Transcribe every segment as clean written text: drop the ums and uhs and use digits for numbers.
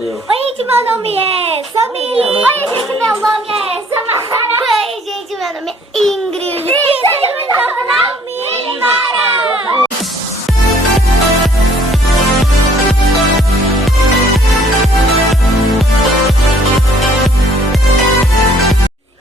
Deus. Oi, gente, meu nome é Samili. Oi, gente, meu nome é Samara. Oi, gente, meu nome é Ingrid. E seja bem-vindo ao canal Milimara.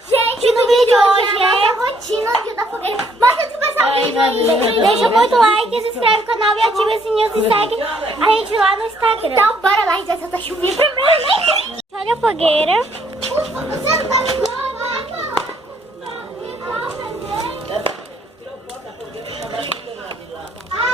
Gente, no vídeo de hoje é a rotina do dia da fogueira. Mas antes de começar o vídeo aí, deixa muito like, se inscreve no canal e ativa o sininho e segue a gente lá no Instagram. Então bora lá, gente, essa chuvinha primeiro, né? Olha a fogueira. Você não tá me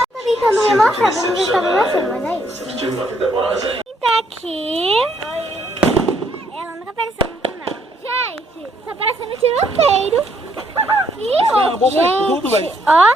tá tentando me mostrar, vamos ver se tá me mostrando, mas é isso. Quem tá aqui? Ela nunca apareceu no canal. Gente, tá parecendo tiroteiro. Ih, ó, gente, ó.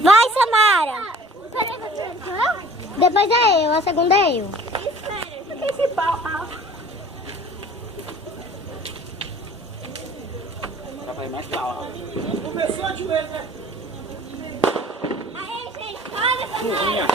Vai, Samara. Depois é eu, a segunda é eu. Esse pau. Vai mais pra lá. Começou a joelho, né? Aí, gente, olha, Samara.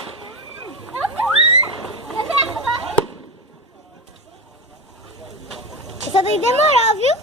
Essa daí demorou, viu?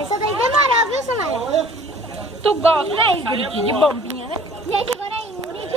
Essa daí demorou, viu, Samara? Tu gosta, né, Ingrid, de bombinha, né? Gente, agora a Ingrid.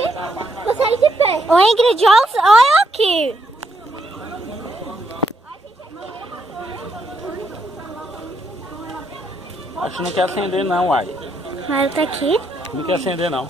Vou sair de pé. Ô, Ingrid, olha aqui. Acho que não quer acender não, uai. Mas tá aqui. Não quer acender não.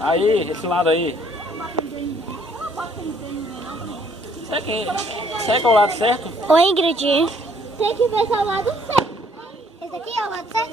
Aí, esse lado aí. Será que é o lado certo? Ô, Ingrid. Tem que ver se é o lado certo. Esse aqui é o lado certo?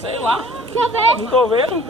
Sei lá. Deixa eu ver. Não tô vendo.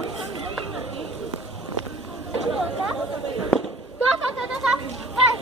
Tô. Vai,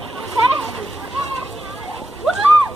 Uhul!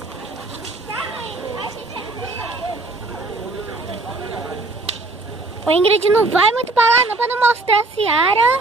O Ingrid não vai muito pra lá, não, pra não mostrar a Ciara.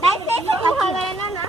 Vai ser esse burro agora, Naná.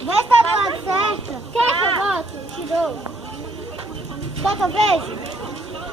Vê se tá do lado certo. Quer que eu boto? Te dou. Quer que eu vejo?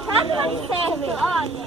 Tá do lado certo, olha.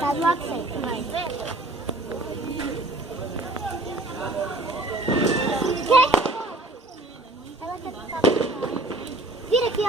Tá do lado certo, vai. Quer? Ela quer ficar. Vira aqui, ó.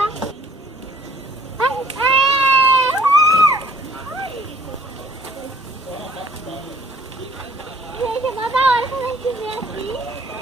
Gente, é mó da hora quando a gente vê assim.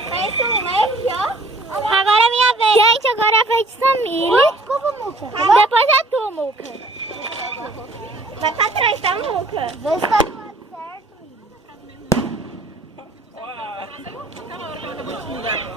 Parece um leve, ó. Agora é minha vez. Gente, agora é a vez de Samili. Desculpa, Muca. Depois é tu, Muca. Vai pra trás, tá, Muca? Vê se tá do lado certo.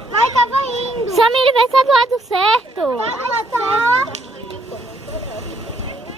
Vai, tava indo. Samili, vê se tá do lado certo. Tá do lado certo.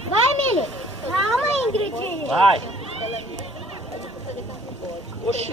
Vai, Emília. Calma, Ingrid. Vai. Oxi.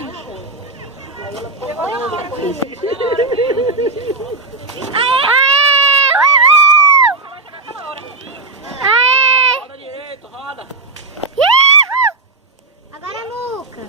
Roda direito, roda. Agora é Muca.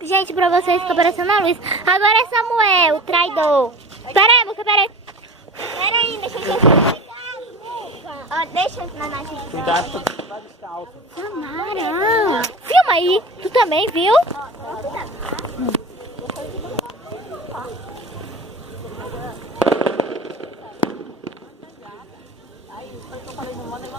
Gente, pra vocês fica parecendo a luz. Agora é Samuel, o traidor. Pera aí, Muca, pera aí. Pera aí, deixa eu te... Ó, deixa eu entrar na gente. Cuidado com o descalço. Samara. Filma aí. Tu também, viu?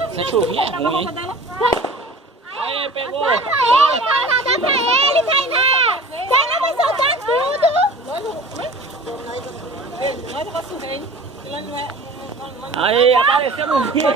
Essa chuvinha é ruim, hein? Aí, pegou. Dá pra ele, Tainá. Tainá vai soltar tudo. Aí, apareceu no vídeo.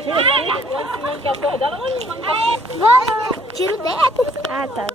Vamos. Tira o dedo. Ah, tá.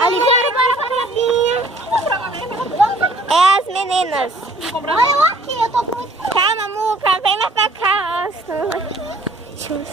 Ali, bora pra capinha. É as meninas. Olha eu aqui, eu tô com muito... Calma, Muca, vem mais pra cá. Deixa eu ver.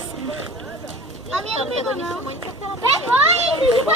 A minha não pegou, não. Pegou, Ingrid.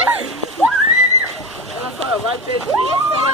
Olha só, vai ter roupa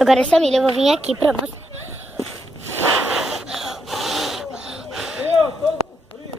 Agora, Samília, eu vou vir aqui pra você. Eu tô com frio.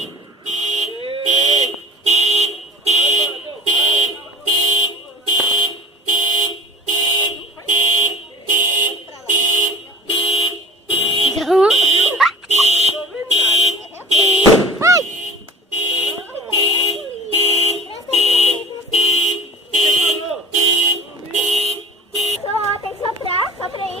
Tem que soprar, sopra aí.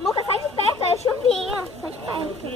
Muca, sai de perto, é chuvinha. Sai de perto.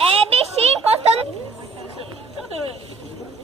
É bichinho encostando.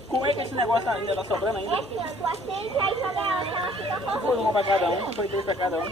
Como é que esse negócio ainda tá sobrando ainda? Tu acende, aí joga ela, ela fica roubando. Foi uma pra cada um, foi 3 pra cada um.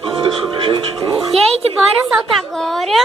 Dúvidas sobre a gente? Gente, bora soltar agora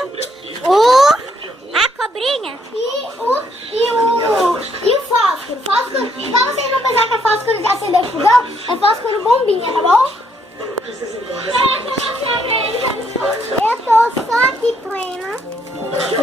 a cobrinha e o fósforo. Fósforo, só vocês não pensar que é fósforo de acender fogão, é fósforo bombinha, tá bom? Eu tô só aqui plena,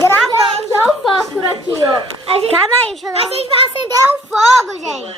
gravando o fósforo aqui, ó. Calma aí, deixa eu dar. A gente vai acender o fogo, gente.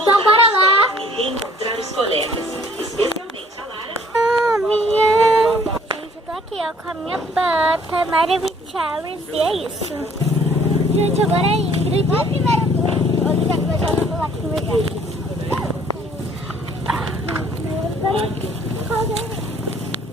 Então bora lá. Encontrar os colegas, especialmente a Lara. Gente, eu tô aqui, ó, com a minha bota maravilhosa, e é isso. Gente, agora é Ingrid. Vai primeiro tu. Ou já começou a falar primeiro.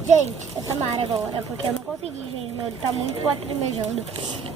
Gente, essa Mara agora, porque eu não consegui, gente, meu olho tá muito lacrimejando.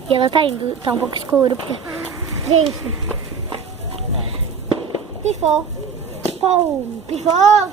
E ela tá indo, tá um pouco escuro, porque... Gente, pifou. Pifou.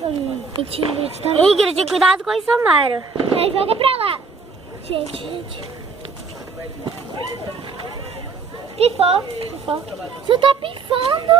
Gente, Ingrid tá... Ingrid, cuidado com isso, Mara. Aí, joga pra lá. Gente. Pifou. Você tá pifando.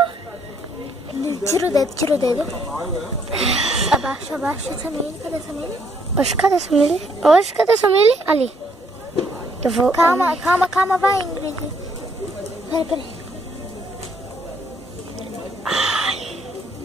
Tira o dedo. Abaixa, Samília. Cadê a Samília? Oxe, cadê a Samília? Ali. Eu vou... Calma, vai, Ingrid. Peraí. Ai,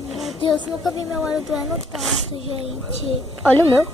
meu Deus, nunca vi meu olho doendo tanto, gente. Olha o meu.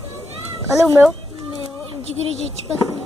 Meu, Ingrid, tipo assim.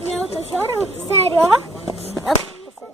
Meu, eu tô chorando, sério, ó.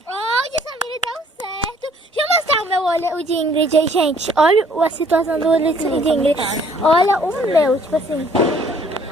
Olha, Samília, deu certo. Deixa eu mostrar o meu olho, o de Ingrid aí, gente. Olha a situação do olho de Ingrid. Olha o meu, tipo assim.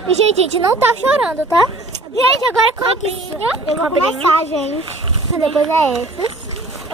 E, gente, não tá chorando, tá? Gente, agora é cobrinha. Eu vou começar, gente. Depois é essas.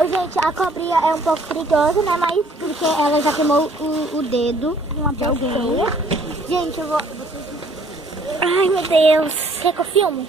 Ô, gente, a cobrinha é um pouco perigosa, né? Mas porque ela já queimou o dedo de alguém. Gente, eu vou... Ai, meu Deus. Quer que eu filme?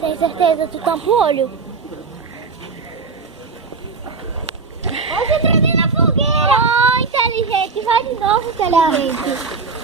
Tem certeza? Tu tampa o olho. Você tremendo na fogueira. Oh, inteligente. Vai de novo, inteligente.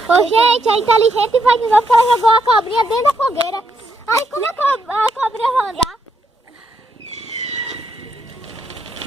Ô, gente, a inteligente vai de novo porque ela jogou a cobrinha dentro da fogueira. Ai, como é que a cobrinha vai andar?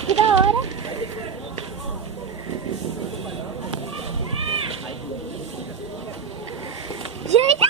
Que da hora. Gente,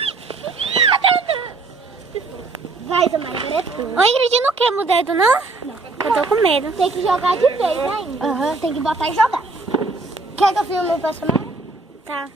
vai, Samara, agora é tu. Ô, Ingrid, não queima o dedo, não? Não. Eu tô com medo. Tem que jogar de vez ainda. Tem que botar e jogar. Quer que eu filme pra Samara? Tá.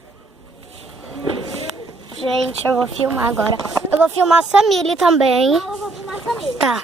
Gente, eu vou filmar agora. Eu vou filmar a Samília também. Eu vou filmar a Samília. Tá.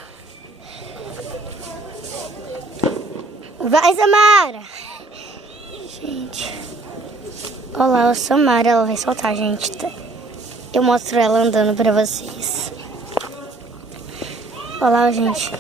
Vai, Samara. Gente. Olha lá, a Samara, ela vai soltar, gente. Eu mostro ela andando pra vocês. Olha lá, gente. Que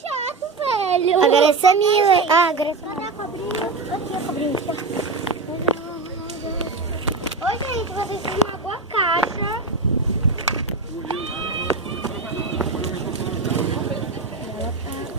chato, velho. Agora é Samília. Agora é Samília. Cadê a cobrinha? Aqui a cobrinha. Oi, gente, vocês têm uma boa caixa.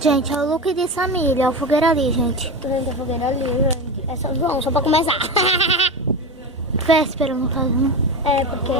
Gente, é o look de Samília, é o fogueira ali, gente. Tô vendo a fogueira ali, gente. É só, bom, só pra começar. Véspera, no caso, né? É, porque...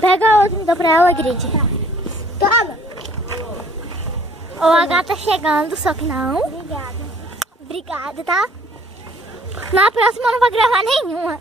Pega outra, então, pra ela, Grid. Toma! Ó, a gata chegando, só que não. Obrigada, tá? Na próxima eu não vou gravar nenhuma.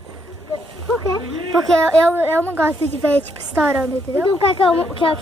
Por quê? Porque eu não gosto de ver, tipo, estourando, entendeu? Então quer que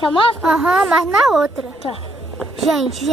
eu mostre? Aham, mas na outra. Tá. Gente.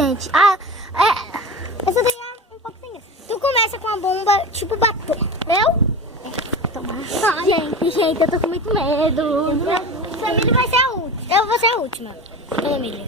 Essa daí é um pouco sem graça. Tu começa com a bomba, tipo, bater. Eu? Toma. Gente, eu tô com muito medo. Família vai ser a última. Eu vou ser a última. Família.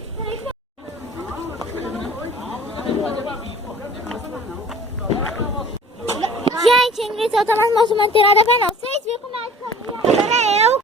Gente, a Ingrid tá mais mostrando uma tirada pra não. Vocês viram como é que agora é eu?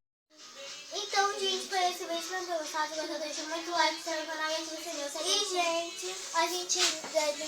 Então, gente, foi esse vídeo pra vocês. Se gostou, deixa muito like, se inscreve no canal e ativa o sininho. E, gente, a gente...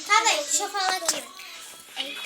Tá bem, deixa eu falar aqui.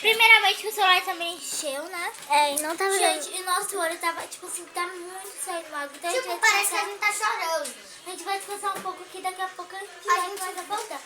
Primeiramente que o celular também encheu, né? E não tava gente, e nosso olho tava, tipo assim, tá muito saindo água. Então, tipo, parece que a gente tá chorando. A gente vai descansar um pouco aqui, daqui a pouco a gente vai voltar.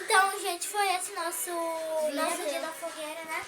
Então, gente, foi esse nosso dia da fogueira, né?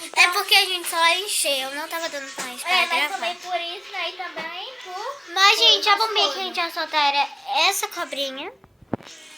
Então, porque a gente só encheu, não tava dando pra gente pra gravar. Mas também por isso, né? E também por... Mas, gente, a bombinha que a gente ia soltar era essa cobrinha.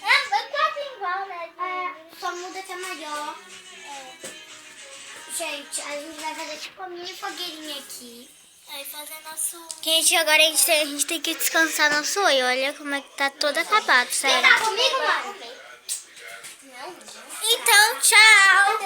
É quase igual, né? Só muda que é maior. Gente, a gente vai fazer tipo a mini fogueirinha aqui. Aí fazer nosso... Gente, agora a gente tem que descansar nosso olho. Olha como é que tá todo acabado, sério. Você tá comigo, mano? Então, tchau.